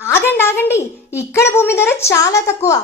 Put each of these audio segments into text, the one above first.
ఆగండి ఆగండి, ఇక్కడ భూమి ధర చాలా తక్కువ.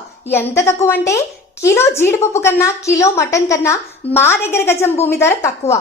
ఎంత తక్కువ అంటే కిలో జీడిపప్పు కన్నా కిలో మటన్ కన్నా మా దగ్గర గజం భూమి ధర తక్కువ.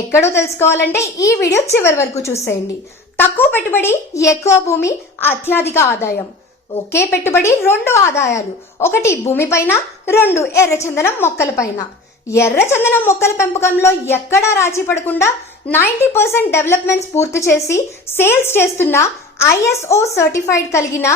ఎక్కడో తెలుసుకోవాలంటే ఈ వీడియో చివరి వరకు చూసేయండి. తక్కువ పెట్టుబడి, ఎక్కువ భూమి, అత్యధిక ఆదాయం. ఒకే పెట్టుబడి, రెండు ఆదాయాలు. ఒకటి భూమిపైన, రెండు ఎర్రచందనం మొక్కలపైన. ఎర్రచందనం మొక్కల పెంపకంలో ఎక్కడా రాజీ పడకుండా 90% డెవలప్మెంట్స్ పూర్తి చేసి సేల్స్ చేస్తున్న ISO సర్టిఫైడ్ కలిగిన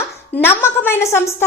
నమ్మకమైన సంస్థ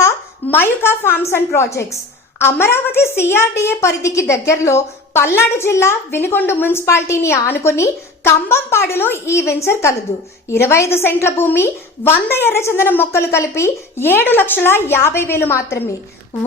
Mayuka farms and projects. Amaravati CRDA పరిధికి దగ్గరలో పల్నాడు జిల్లా వినుకొండ మున్సిపాలిటీని ఆనుకొని కంబంపాడులో ఈ వెంచర్ కలదు. 25 సెంట్ల భూమి, 100 ఎర్రచందనం మొక్కలు కలిపి 7,50,000 మాత్రమే.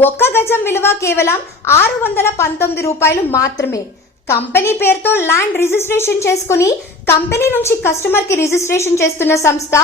ఒక్క గజం విలువ కేవలం 619 రూపాయలు మాత్రమే. కంపెనీ పేరుతో ల్యాండ్ రిజిస్ట్రేషన్ చేసుకుని కంపెనీ నుంచి కస్టమర్ కి రిజిస్ట్రేషన్ చేస్తున్న సంస్థ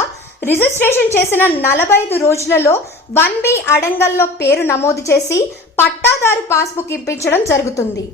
రిజిస్ట్రేషన్ చేసిన 45 రోజులలో 1B అడంగల్లో పేరు నమోదు చేసి పట్టాదారు పాస్బుక్ ఇప్పించడం జరుగుతుంది.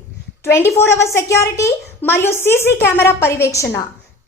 24 అవర్స్ సెక్యూరిటీ మరియు సీసీ కెమెరా పర్యవేక్షణ.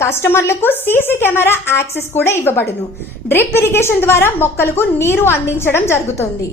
కస్టమర్లకు సీసీ కెమెరా యాక్సెస్ కూడా ఇవ్వబడును. డ్రిప్ ఇరిగేషన్ ద్వారా మొక్కలకు నీరు అందించడం జరుగుతుంది.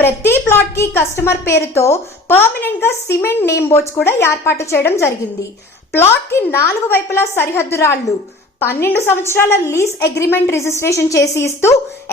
ప్రతి ప్లాట్ కి కస్టమర్ పేరుతో పర్మనెంట్ గా సిమెంట్ నేమ్ బోర్డ్స్ కూడా ఏర్పాటు చేయడం జరిగింది. ప్లాట్ కి 4 వైపులా సరిహద్దు రాళ్లు, 12 సంవత్సరాల లీజ్ అగ్రిమెంట్ రిజిస్ట్రేషన్ చేసి ఇస్తూ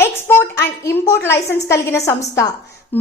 ఎక్స్పోర్ట్ అండ్ ఇంపోర్ట్ లైసెన్స్ కలిగిన సంస్థ.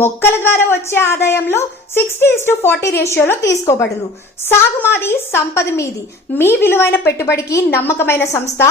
మొక్కల ద్వారా వచ్చే ఆదాయంలో 60:40 రేషియోలో తీసుకోబడును. సాగుమాది, సంపద మీది. మీ విలువైన పెట్టుబడికి నమ్మకమైన సంస్థ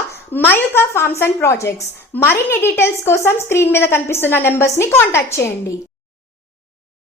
మయూకా ఫార్మ్స్ అండ్ ప్రాజెక్ట్స్. మరిన్ని డీటెయిల్స్ కోసం స్క్రీన్ మీద కనిపిస్తున్న నెంబర్స్ ని కాంటాక్ట్ చేయండి.